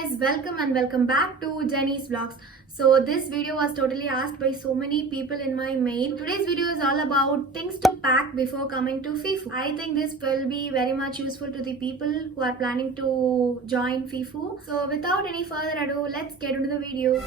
guys, welcome back to Jenny's Vlogs. So this video was totally asked by so many people in my mail. Today's video is all about things to pack before coming to FIFU. I think this will be very much useful to the people who are planning to join FIFU. So without any further ado, let's get into the video.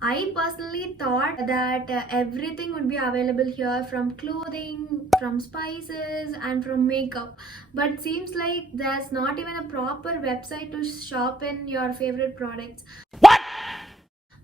I personally thought that everything would be available here, from clothing, from spices and from makeup, but seems like there's not even a proper website to shop in your favorite products.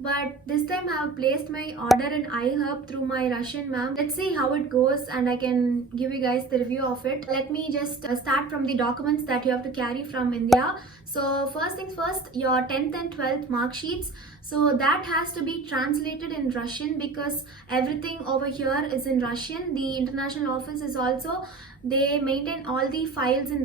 But this time I have placed my order in iHerb through my Russian ma'am. Let's see how it goes and I can give you guys the review of it. Let me just start from the documents that you have to carry from India. So first things first, your 10th and 12th mark sheets. So that has to be translated in Russian because everything over here is in Russian. The international office is also, they maintain all the files in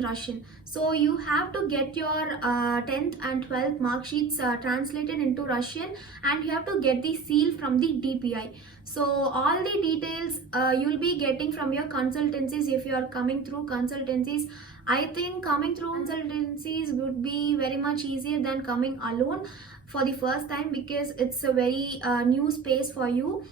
Russian. So you have to get your 10th and 12th mark sheets translated into Russian, and you have to get the seal from the DPI. So all the details you'll be getting from your consultancies if you are coming through consultancies. I think coming through consultancies would be very much easier than coming alone for the first time because it's a very new space for you.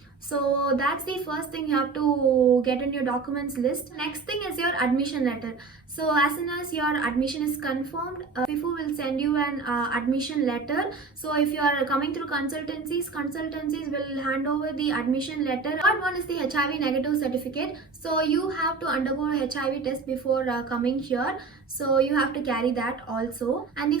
So that's the first thing you have to get in your documents list. Next thing is your admission letter. So as soon as your admission is confirmed, FIFU will send you an admission letter. So if you are coming through consultancies will hand over the admission letter. Third one is the HIV negative certificate. So you have to undergo a HIV test before coming here. So you have to carry that also. And the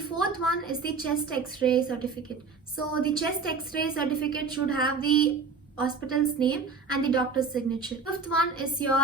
fourth one is the chest x-ray certificate. So the chest x-ray certificate should have the hospital's name and the doctor's signature. Fifth one is your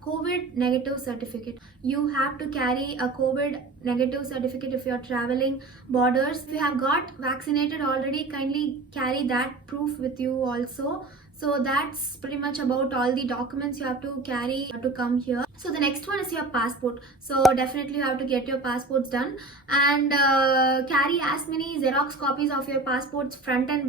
COVID negative certificate. You have to carry a COVID negative certificate if you are traveling borders. If you have got vaccinated already, kindly carry that proof with you also. So that's pretty much about all the documents you have to carry to come here. So the next one is your passport. So definitely you have to get your passports done and carry as many Xerox copies of your passports front and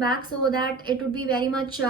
back, so that it would be very much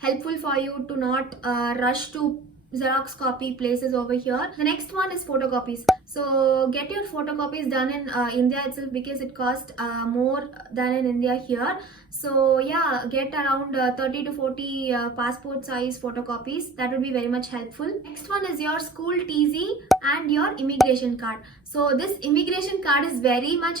helpful for you to not rush to Xerox copy places over here. The next one is photocopies. So get your photocopies done in India itself because it costs more than in India here. So yeah, get around 30 to 40 passport size photocopies. That would be very much helpful. Next one is your school TZ and your immigration card. So this immigration card is very much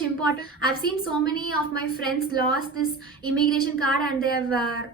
important. I've seen so many of my friends lost this immigration card and they have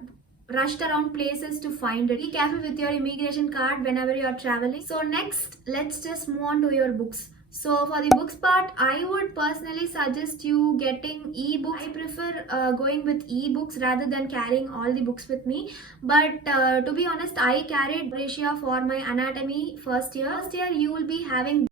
rushed around places to find it. Be careful with your immigration card whenever you are traveling. So next, let's just move on to your books. So for the books part, I would personally suggest you getting e-books. I prefer going with e-books rather than carrying all the books with me. But to be honest, I carried Chaurasia for my anatomy first year. First year you will be having.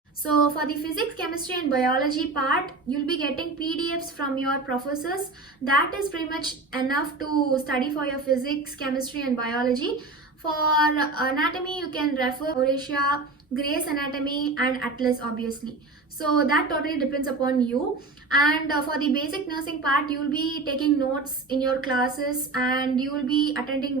So for the physics, chemistry and biology part, you'll be getting PDFs from your professors. That is pretty much enough to study for your physics, chemistry and biology. For anatomy, you can refer Chaurasia, Gray's Anatomy and Atlas obviously. So that totally depends upon you. And for the basic nursing part, you will be taking notes in your classes and you will be attending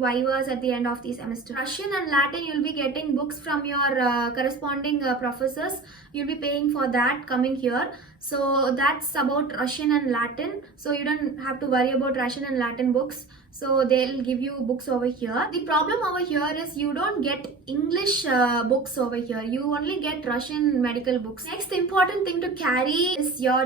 vivas at the end of the semester. Russian and Latin, you will be getting books from your corresponding professors. You'll be paying for that coming here. So that's about Russian and Latin. So you don't have to worry about Russian and Latin books. So they'll give you books over here. The problem over here is you don't get English books over here. You only get Russian medical books. Next important thing to carry is your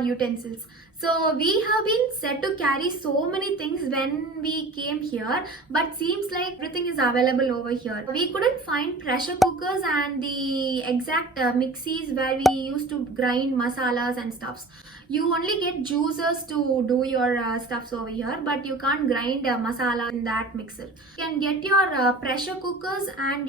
utensils. So we have been said to carry so many things when we came here, but seems like everything is available over here. We couldn't find pressure cookers and the exact mixies where we used to grind masalas and stuffs. You only get juicers to do your stuffs over here, but you can't grind masala in that mixer. You can get your pressure cookers and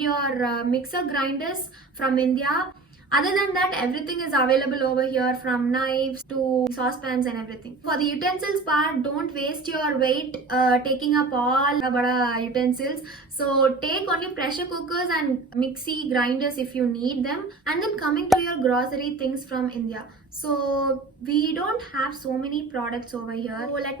your mixer grinders from India. Other than that, everything is available over here, from knives to saucepans and everything. For the utensils part, don't waste your weight taking up all bada utensils. So take only pressure cookers and mixie grinders if you need them. And then coming to your grocery things from India. So we don't have so many products over here. So let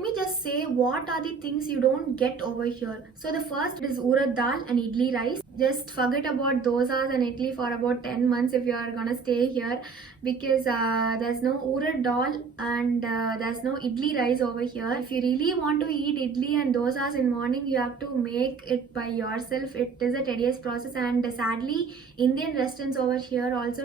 me just say what are the things you don't get over here. So the first is urad dal and idli rice. Just forget about dosas and idli for about 10 months if you are gonna stay here, because there's no urad dal and there's no idli rice over here. If you really want to eat idli and dosas in morning, you have to make it by yourself. It is a tedious process, and sadly Indian restaurants over here also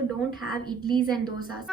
don't have idlis and dosas.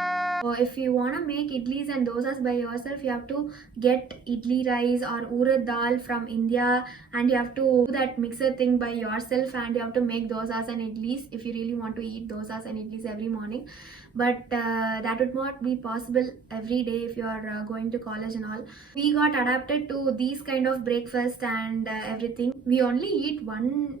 So if you want to make idlis and dosas by yourself, you have to get idli rice or urad dal from India, and you have to do that mixer thing by yourself, and you have to make dosas and idlis if you really want to eat dosas and idlis every morning. But that would not be possible every day if you are going to college and all. We got adapted to these kind of breakfast and everything. We only eat one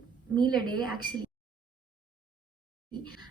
meal a day actually.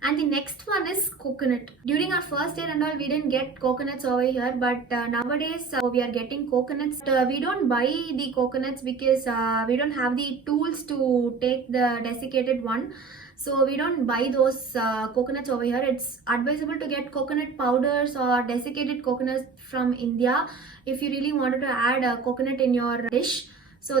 And the next one is coconut. During our first year and all, we didn't get coconuts over here, but nowadays we are getting coconuts. We don't buy the coconuts because we don't have the tools to take the desiccated one. So we don't buy those coconuts over here. It's advisable to get coconut powders or desiccated coconuts from India if you really wanted to add a coconut in your dish. So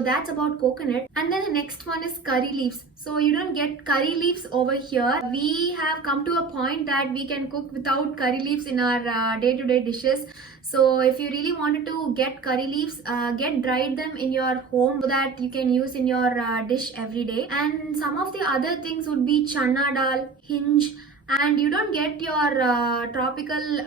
that's about coconut. And then the next one is curry leaves. So you don't get curry leaves over here. We have come to a point that we can cook without curry leaves in our day-to-day dishes. So if you really wanted to get curry leaves, get dried them in your home so that you can use in your dish every day. And some of the other things would be chana dal, hinge, and you don't get your tropical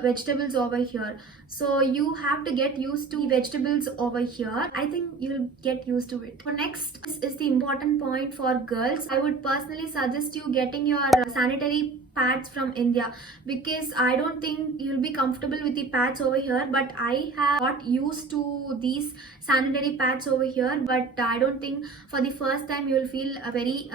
vegetables over here. So you have to get used to vegetables over here. I think you'll get used to it. So next is the important point for girls. I would personally suggest you getting your sanitary pads from India, because I don't think you'll be comfortable with the pads over here, but I have got used to these sanitary pads over here. But I don't think for the first time you'll feel very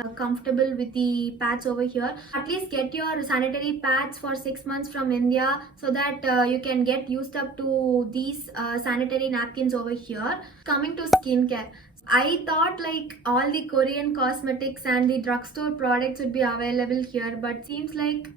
comfortable with the pads over here. At least get your sanitary pads for 6 months from India so that you can get used up to these sanitary napkins over here. Coming to skincare, I thought like all the Korean cosmetics and the drugstore products would be available here, but seems like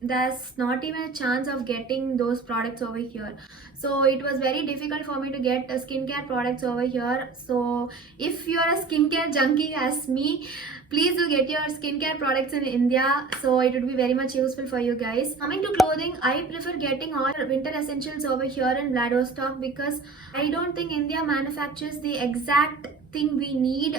there's not even a chance of getting those products over here. So it was very difficult for me to get skincare products over here. So if you're a skincare junkie as me, please do get your skincare products in India. So it would be very much useful for you guys. Coming to clothing, I prefer getting all winter essentials over here in Vladivostok, because I don't think India manufactures the exact thing we need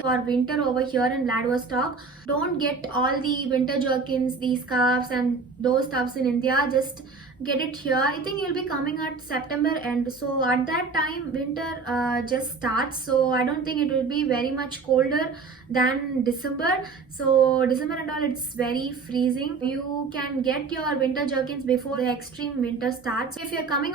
for winter over here in Vladivostok. Don't get all the winter jerkins, the scarves and those stuffs in India. Just get it here. I think you'll be coming at September end, so at that time winter just starts. So I don't think it will be very much colder than December. So December and all, it's very freezing. You can get your winter jerkins before the extreme winter starts. If you're coming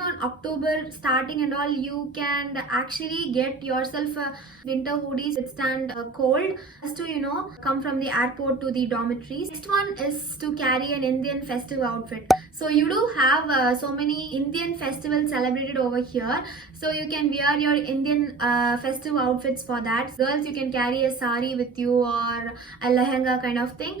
on October starting and all, you can actually get yourself a winter hoodies withstand cold, just to come from the airport to the dormitories. Next one is to carry an Indian festive outfit. So you do have so many Indian festivals celebrated over here, so you can wear your Indian festive outfits for that. Girls, you can carry a sari with you or a lehenga kind of thing,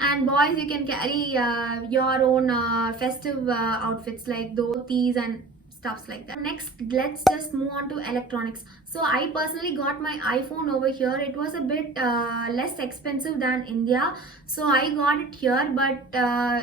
and boys, you can carry your own festive outfits like dhotis and stuffs like that. Next, let's just move on to electronics. So I personally got my iPhone over here. It was a bit less expensive than India, so I got it here, but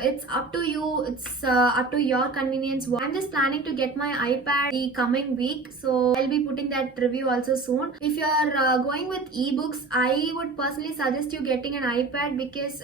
it's up to you. It's up to your convenience. I'm just planning to get my iPad the coming week, so I'll be putting that review also soon. If you're going with ebooks, I would personally suggest you getting an iPad, because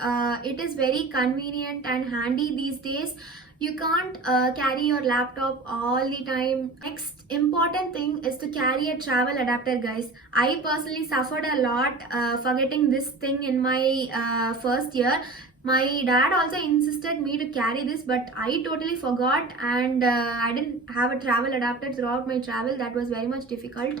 it is very convenient and handy these days. You can't carry your laptop all the time. Next important thing is to carry a travel adapter, guys. I personally suffered a lot forgetting this thing in my first year. My dad also insisted me to carry this, but I totally forgot, and I didn't have a travel adapter throughout my travel. That was very much difficult.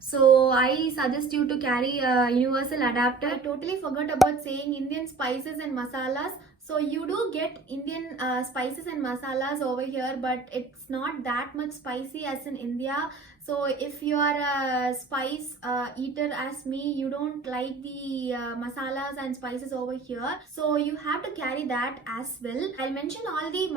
So I suggest you to carry a universal adapter. I totally forgot about saying Indian spices and masalas. So you do get Indian spices and masalas over here, but it's not that much spicy as in India. So if you are a spice eater as me, you don't like the masalas and spices over here, so you have to carry that as well. I'll mention all the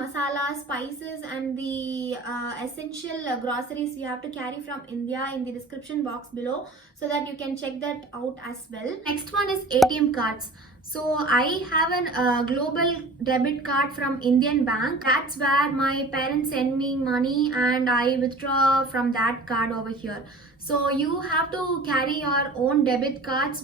masalas, spices and the essential groceries you have to carry from India in the description box below, so that you can check that out as well. Next one is ATM cards. So I have an global debit card from Indian bank. That's where my parents send me money and I withdraw from that card over here. So you have to carry your own debit cards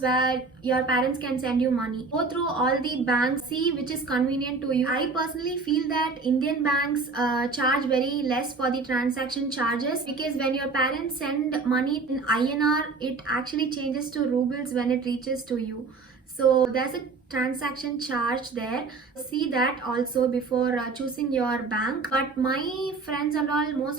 where your parents can send you money. Go through all the banks, see which is convenient to you. I personally feel that Indian banks charge very less for the transaction charges, because when your parents send money in INR, it actually changes to rubles when it reaches to you. So there's a transaction charge there. See that also before choosing your bank. But my friends and all, most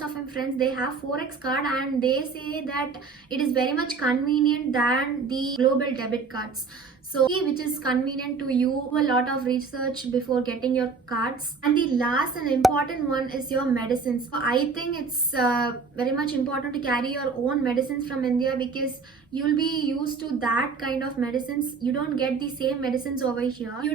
of my friends, they have Forex card and they say that it is very much convenient than the global debit cards. So see which is convenient to you. Do a lot of research before getting your cards. And the last and important one is your medicines. So I think it's very much important to carry your own medicines from India, because you'll be used to that kind of medicines. You don't get the same medicines over here. You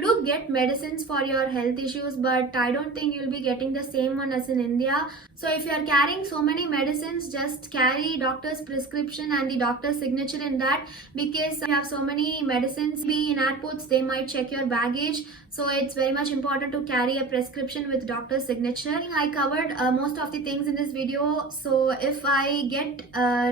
do get medicines for your health issues, but I don't think you'll be getting the same one as in India. So if you are carrying so many medicines, just carry doctor's prescription and the doctor's signature in that, because you have so many medicines. Be in airports, they might check your baggage, so it's very much important to carry a prescription with doctor's signature. I covered most of the things in this video, so if I get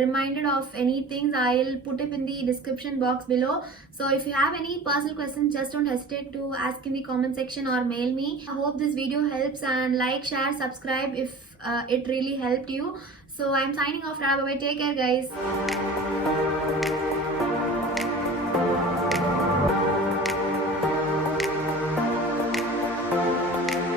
reminded of any things, I'll put it in the description box below. So if you have any personal questions, just don't hesitate to ask in the comment section or mail me. I hope this video helps, and like, share, subscribe if it really helped you. So I'm signing off. Bye bye. Take care, guys.